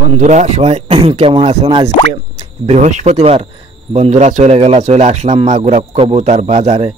বন্ধুরা সবাই কেমন আছেন? আজকে বৃহস্পতিবার। বন্ধুরা চলে আসলাম মাগুরা কবুতর বাজারে।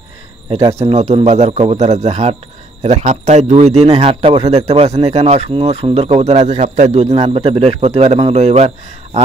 এটা হচ্ছে নতুন বাজার কবুতরের যে হাট। এটা সপ্তাহে 2 দিন এই হাটটা বসে, দেখতে পাচ্ছেন এখানে অসংখ্য সুন্দর কবুতর আছে। সপ্তাহে 2 দিন হাট বসে, বৃহস্পতিবার এবং রবিবার।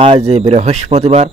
আজ বৃহস্পতিবার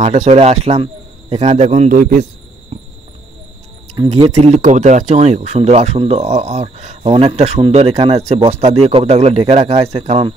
হাটে চলে আসলাম। এখানে দেখুন 2 পিস গিয়ে চিল্লি কবুতর আছে, অনেক সুন্দর অনেকটা সুন্দর। এখানে হচ্ছে বস্তা দিয়ে কবুতরগুলো ঢেকে রাখা হয়েছে, কারণ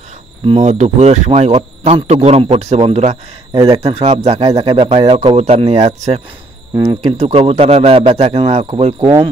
দুপুরের সময় অত্যন্ত গরম পড়ছে। বন্ধুরা এই দেখতেন সব জায়গায় জায়গায় ব্যাপারীরাও কবুতর নিয়ে যাচ্ছে, কিন্তু কবুতরের বেচা কেনা খুবই কম।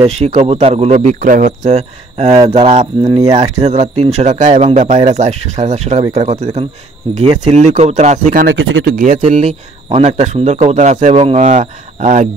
দেশি কবুতরগুলো বিক্রয় হচ্ছে, যারা নিয়ে আসতেছে তারা 300 টাকা এবং ব্যাপারীরা 400 450 টাকা বিক্রয় করতে। দেখুন ঘিয়ে চিল্লি কবুতর আছে এখানে, কিছু কিছু ঘিয়ে চিল্লি অনেকটা সুন্দর কবুতর আছে, এবং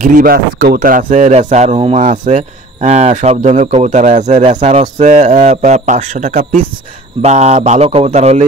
গিরিবাস কবুতর আছে, রেসার হুমা আছে, সব ধরনের কবুতর আছে। রেসার হচ্ছে 500 টাকা পিস, বা ভালো কবুতর হলে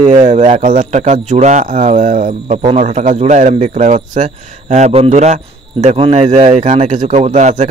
1000 টাকা জোড়া বা 1500 টাকা জোড়া এরম বিক্রয় হচ্ছে। বন্ধুরা দেখুন এই যে এখানে কিছু কবুতর আছে,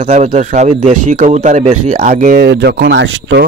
সবই দেশি কবুতর বেশি। আগে যখন আসতো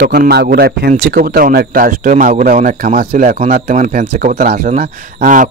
তখন মাগুরায় ফ্যান্সি কবুতর অনেকটা আসতো, মাগুরায় অনেক খামার ছিল। এখন আর তেমন ফ্যান্সি কবুতর আসে না,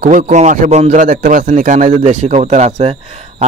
খুবই কম আসে। বন্ধুরা দেখতে পাচ্ছেন এখানে যে দেশি কবুতর আছে।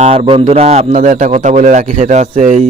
আর বন্ধুরা আপনাদের একটা কথা বলে রাখি, সেটা হচ্ছে এই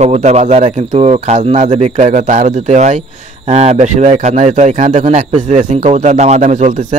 কবুতর বাজারে কিন্তু খাজনা যে বিক্রয় করে তারও দিতে হয়, বেশিরভাগ খাজনা দিতে হয়। এখানে দেখুন 1 পিস রেসিং কবুতর দামাদামি চলতেছে।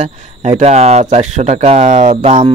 এটা 400 টাকা দাম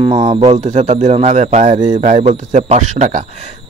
বলতেছে, তা দিল না ব্যাপারী ভাই, বলতেছে 500 টাকা।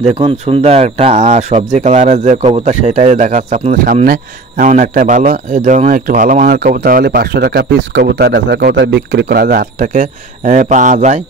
দেখুন সুন্দর একটা সবজি কালারের যে কবুতর সেটাই দেখাচ্ছে আপনাদের সামনে, এমন একটা ভালো। এই ধরনের একটু ভালো মানের কবুতর হলে 500 টাকা পিস কবুতর, রেসার কবুতর বিক্রি করা যায়, হাট থেকে পাওয়া যায়।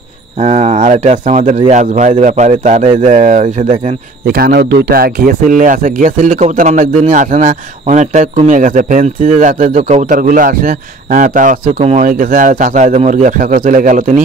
আর এটা আছে আমাদের রিয়াজ ভাই যে ব্যাপারে, তার এই যে এসে দেখেন এখানেও 2টা ঘিয়ে চিল্লি আছে। ঘিয়ে চিল্লি কবুতর অনেক দিনই আসে না, অনেকটাই কমে গেছে। ফ্যান্সি যে জাতের যে কবুতরগুলো আসে তা হচ্ছে কমে হয়ে গেছে। আর চাচা যে মুরগি ব্যবসা করে চলে গেল তিনি,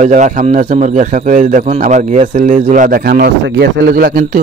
ওই জায়গার সামনে হচ্ছে মুরগি ব্যবসা করে। দেখুন আবার ঘিয়ে চিল্লি জোড়া দেখানো হচ্ছে। ঘিয়ে চিল্লি জোড়া কিন্তু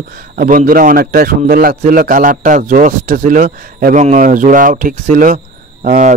বন্ধুরা অনেকটাই সুন্দর লাগছিল, কালারটা জোস্ট ছিল এবং জোড়াও ঠিক ছিল।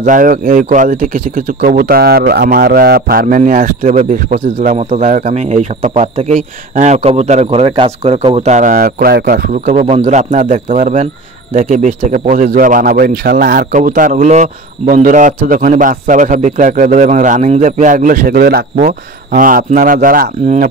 যাই হোক এই কোয়ালিটি কিছু কিছু কবুতর আমার ফার্মে নিয়ে আসতে হবে 20-25 জোড়া মতো। যাই হোক আমি এই সপ্তাহ পর থেকেই কবুতরের ঘরের কাজ করে কবুতর ক্রয় করা শুরু করবো। বন্ধুরা আপনারা দেখতে পারবেন, দেখে 20 থেকে 25 জোড়া বানাবো ইনশাল্লাহ। আর কবুতরগুলো বন্ধুরা হচ্ছে যখনই বাচ্চা হবে সব বিক্রয় করে দেবো, এবং রানিং যে পেয়ারগুলো সেগুলো রাখবো। আপনারা যারা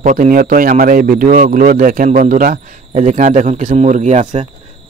প্রতিনিয়তই আমার এই ভিডিওগুলো দেখেন বন্ধুরা, এই যেখানে দেখুন কিছু মুরগি আছে,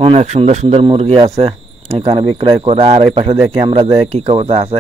অনেক সুন্দর সুন্দর মুরগি আছে এখানে বিক্রয় করে। আর এই পাশে দেখি আমরা যে কি কবুতর আছে,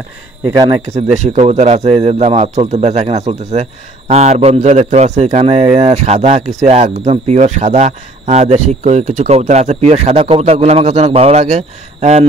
এখানে কিছু দেশি কবুতর আছে, এই যে দাম চলতে বেচা কেনা চলতেছে। আর বন্ধুরা দেখতে পাচ্ছি এখানে সাদা কিছু একদম পিওর সাদা দেশি কিছু কবুতর আছে। পিওর সাদা কবুতরগুলো আমার কাছে অনেক ভালো লাগে।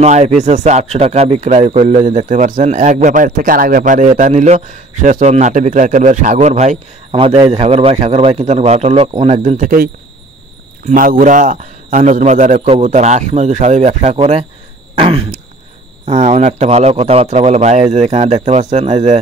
9 পিস হচ্ছে 800 টাকা বিক্রয় করলো, যে দেখতে পাচ্ছেন। এক ব্যাপারের থেকে আরেক ব্যাপারে এটা নিল, সে নাটে বিক্রয় করবে সাগর ভাই, আমাদের এই সাগর ভাই কিন্তু অনেক ভালো লোক, অনেক দিন থেকেই মাগুরা নতুন বাজারে কবুতর হাঁস মুরগি সবই ব্যবসা করে। অনেকটা ভালো কথাবার্তা বলে ভাই। এই যে এখানে দেখতে পাচ্ছেন এই যে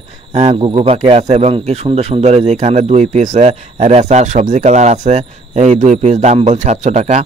গুগু পাখি আছে, এবং কি সুন্দর সুন্দর। এই যে এখানে 2 পিস রেসার সবজি কালার আছে, এই 2 পিস দাম বল 700 টাকা।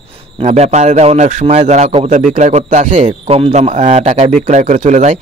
ব্যাপারীরা অনেক সময় যারা কবুতর বিক্রয় করতে আসে কম দাম টাকায় বিক্রয় করে চলে যায়।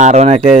আর অনেকে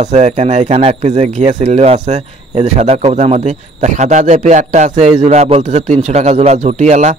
আছে এখানে 1 পিসে ঘিয়ে চিল্লিও আছে, এই যে সাদা কবুতরের মধ্যে। তা সাদা যে পেয়ারটা আছে এই জোড়া বলতেছে 300 টাকা জোড়া, ঝুটিয়ালা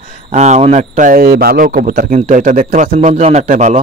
অনেকটা এই ভালো কবুতর। কিন্তু এটা দেখতে পাচ্ছেন বন্ধুরা অনেকটাই ভালো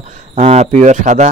পিওর সাদা,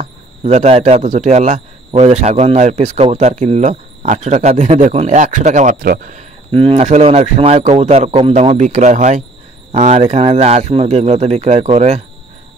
যেটা এটা এত ঝুটিয়ালা। ওই যে সাগর 9 পিস কবুতর কিনলো 800 টাকা দিয়ে, দেখুন 100 টাকা মাত্র। আসলে অনেক সময় কবুতর কম দামে বিক্রয় হয়। আর এখানে যে হাঁস মুরগি এগুলোতে বিক্রয় করে।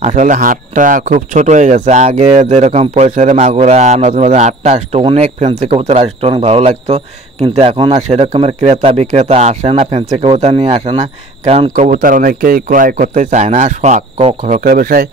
আসলে হাটটা খুব ছোট হয়ে গেছে। আগে যেরকম পয়সারে মাগুরা নতুন বাজার হাটটা আসতো, অনেক ফ্যান্সি কবুতর আসতো, অনেক ভালো লাগতো। কিন্তু এখন আর সেরকমের ক্রেতা বিক্রেতা আসে না, ফ্যান্সি কবুতর নিয়ে আসে না, কারণ কবুতর অনেকেই ক্রয় করতে চায় না, শখের বিষয়।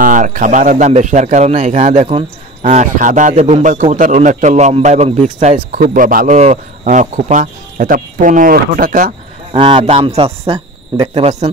আর খাবারের দাম বেশি হওয়ার কারণে। এখানে দেখুন সাদা যে বোম্বাই কবুতর অনেকটা লম্বা এবং বিগ সাইজ, খুব ভালো খোপা। এটা 1500 টাকা দাম চাচ্ছে, দেখতে পাচ্ছেন।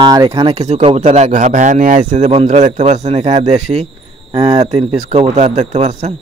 আর এখানে কিছু কবুতর ভাইয়া নিয়ে আসছে, যে বন্ধুরা দেখতে পাচ্ছেন এখানে দেশি 3 পিস কবুতর দেখতে পাচ্ছেন।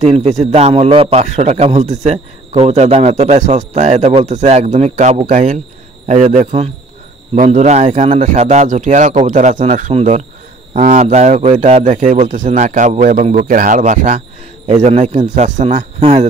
3 পিসের দাম হলো 500 টাকা বলতেছে। কবুতর দাম এতটাই সস্তা, এটা বলতেছে একদমই কাবু কাহিল। এই যে দেখুন বন্ধুরা এখানে সাদা ঝুটিয়ালা কবুতর আছে, অনেক সুন্দর। যাই হোক ওইটা দেখেই বলতেছে না কাবু এবং বুকের হাড় ভাষা, এই জন্যই কিনতে চাচ্ছে না।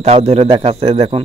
তাও ধরে দেখাচ্ছে, দেখুন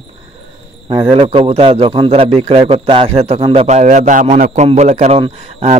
আসলে কবুতর যখন তারা বিক্রয় করতে আসে তখন ব্যাপারীরা দাম অনেক কম বলে, কারণ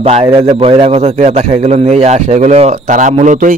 বাইরে যে বহিরাগত ক্রেতা সেগুলো নিয়েই আসে, সেগুলো তারা মূলতই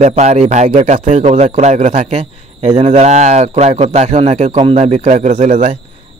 ব্যাপারী ভাইদের কাছ থেকে কবুতর ক্রয় করে থাকে। এই জন্য যারা ক্রয় করতে আসে অনেকে কম দামে বিক্রয় করে চলে যায়।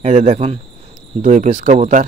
এই যে দেখুন 2 পিস কবুতর,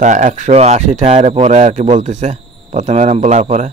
তা 180 টাকার পরে আর কি বলতেছে প্রথমে এরম বলার পরে।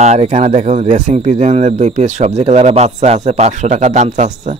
আর এখানে দেখুন রেসিং পিজনের 2 পিস সবজি কালারের বাচ্চা আছে, 500 টাকা দাম চাচ্ছে।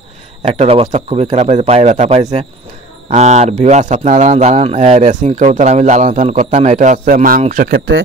একটার অবস্থা খুবই খারাপ হয়েছে, পায়ে ব্যথা পাইছে। আর ভিউয়ার্স আপনারা জানেন রেসিং কবুতর আমি লালন পালন করতাম, এটা হচ্ছে মাংস ক্ষেত্রে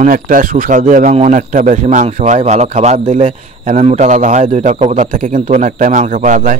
অনেকটা সুস্বাদু এবং অনেকটা বেশি মাংস হয়, ভালো খাবার দিলে এনে মোটা দাদা হয়। 2টা কবুতর থেকে কিন্তু অনেকটাই মাংস পাওয়া যায়।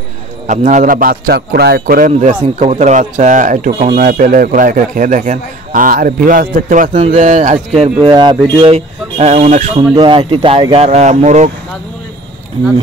আপনারা যারা বাচ্চা ক্রয় করেন রেসিং কবুতরের বাচ্চা একটু কম দামে পেলে ক্রয় করে খেয়ে দেখেন। আর ভিউয়ার্স দেখতে পাচ্ছেন যে আজকের ভিডিওয় অনেক সুন্দর একটি টাইগার মোরগ,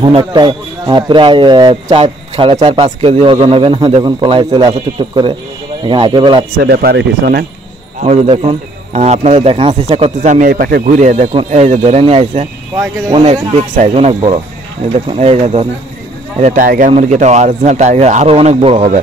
অনেকটা প্রায় 4.5 কেজি ওজন হবে না। দেখুন পলাই চলে আসে টুকটুক করে, এখানে আইটে বেলাচ্ছে ব্যাপারের পিছনে। ওই যে দেখুন আপনাদের দেখানোর চেষ্টা করতেছে আমি এই পাশে ঘুরে, দেখুন এই যে ধরে নিয়ে আসছে, অনেক বিগ সাইজ, অনেক বড়। এই দেখুন এই যে ধরুন এটা টাইগার মুরগি, এটা অরিজিনাল টাইগার, আরও অনেক বড় হবে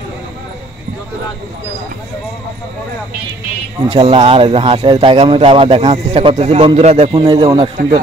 ইনশাল্লাহ। আর এই যে হাঁস টাইগার মুরগিটা আবার দেখানোর চেষ্টা করতেছি বন্ধুরা। দেখুন এই যে অনেক সুন্দর,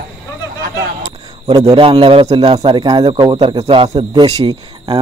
ওরা ধরে আনলে এবার চলে আসছে। আর এখানে যে কবুতর কিছু আছে দেশি,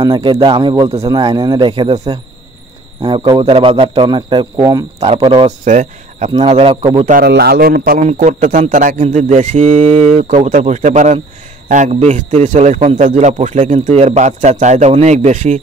অনেকে আমি বলতেছে না এনে এনে রেখে দিয়েছে। কবুতরের বাজারটা অনেকটাই কম। তারপরে হচ্ছে আপনারা যারা কবুতর লালন পালন করতে চান তারা কিন্তু দেশি কবুতর পুষতে পারেন। 20, 30, 40, 50 জোড়া পুষলে কিন্তু এর বাচ্চার চাহিদা অনেক বেশি।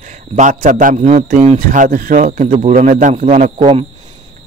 বাচ্চার দাম কিন্তু 300, 350, কিন্তু বুড়নের দাম কিন্তু অনেক কম।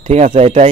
ঠিক আছে, এটাই।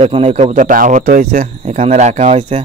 দেখুন এই কবুতরটা আহত হয়েছে, এখানে রাখা হয়েছে।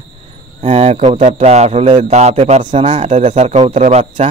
কবুতরটা আসলে দাঁড়াতে পারছে না, এটা রেসার কবুতরের বাচ্চা।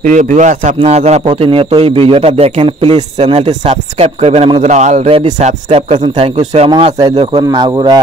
প্রিয় ভিউয়ার্স আপনারা যারা প্রতিনিয়ত এই ভিডিওটা দেখেন প্লিজ চ্যানেলটি সাবস্ক্রাইব করবেন, এবং যারা অলরেডি সাবস্ক্রাইব করেছেন থ্যাংক ইউ সো মাচ। এই দেখুন মাগুরা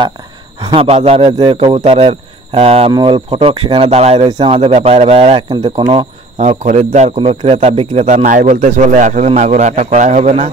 বাজারে যে কবুতরের মূল ফটক সেখানে দাঁড়ায় রয়েছে আমাদের ব্যাপারীরা ভাইয়েরা, কিন্তু কোনো খরিদ্দার কোনো ক্রেতা বিক্রেতা নাই বলতে চলে, আসলে মাগুর হাটটা করাই হবে না।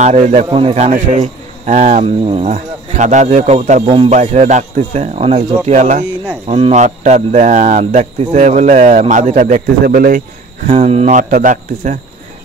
আর এই দেখুন এখানে সেই সাদা যে কবুতর বোম্বাই সেটা ডাকতেছে, অনেক ঝুটিয়ালা। অন্য আটটা দেখতেছে বলে, মাদিটা দেখতেছে বলেই নটটা ডাকতেছে।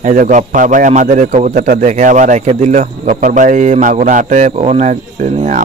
এই যে গপ্পার ভাই আমাদের এই কবুতরটা দেখে আবার রেখে দিল। গপ্পার ভাই মাগুরা হাটে অনেক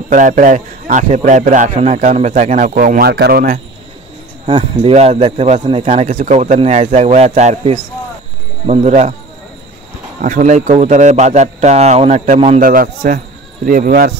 প্রায় আসে, প্রায় আসে না, কারণ বেচা কেনা কম হওয়ার কারণে। হ্যাঁ ভিউয়ার্স দেখতে পাচ্ছেন এখানে কিছু কবুতর নিয়ে আসছে এক ভাইয়া 4 পিস। বন্ধুরা আসলে এই কবুতরের বাজারটা অনেকটা মন্দা যাচ্ছে প্রিয় ভিউয়ার্স।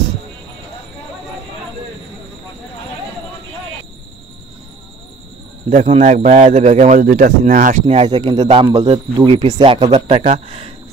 দেখুন এক ভাইয়া যে ব্যাগের মধ্যে 2টা চীনা হাঁস নিয়ে আসছে, কিন্তু দাম বলতে 2 পিসে 1000 টাকা।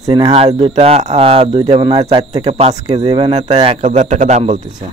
চীনা হাঁস 2টা মনে হয় 4 থেকে 5 কেজি হবে না, তাই 1000 টাকা দাম বলতেছে।